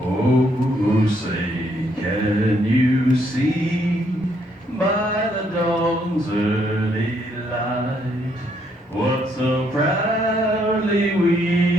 Oh, say, can you see by the dawn's early light what so proudly we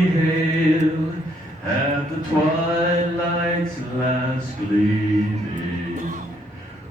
hailed at the twilight's last gleaming,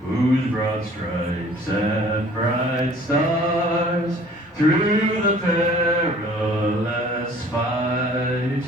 whose broad stripes and bright stars through the perilous fight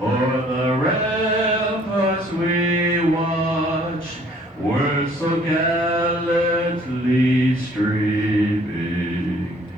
o'er the ramparts we watched were so gallantly streaming,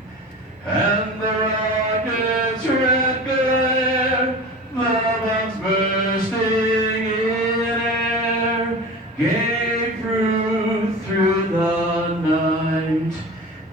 and the rocket's red glare, the bombs bursting in air, gave proof through the night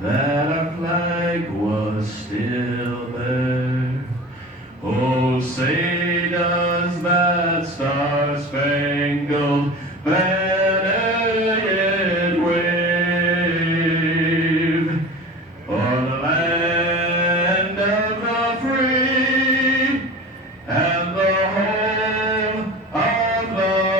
that our flag was still there. Oh, say does that star-spangled banner